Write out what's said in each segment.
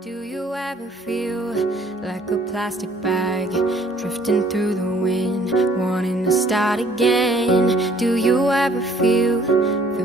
Do you ever feel like a plastic bag drifting through the wind, wanting to start again? Do you ever feel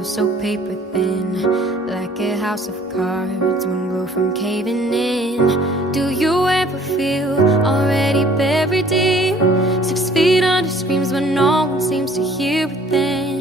so paper thin, like a house of cards, one blow from caving in? Do you ever feel already buried deep, 6 feet under screams but no one seems to hear it then?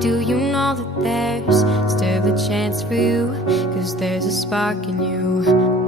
Do you know that there's still a chance for you, 'cause there's a spark in you?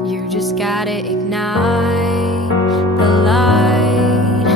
You just gotta ignite the light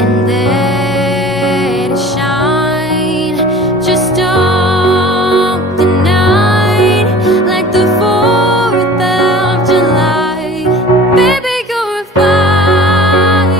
and let it shine. Just don't deny, like the 4th of July. Baby, you're a firework.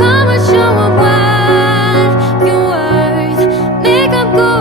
Come and show 'em what you're worth. Make 'em go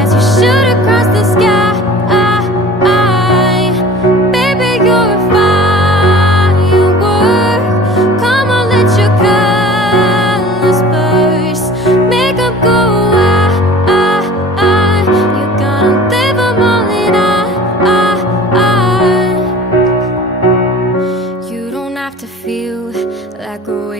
as you shoot across the sky.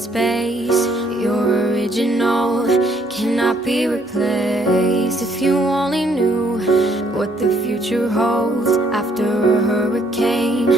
Space, your original cannot be replaced. If you only knew what the future holds after a hurricane,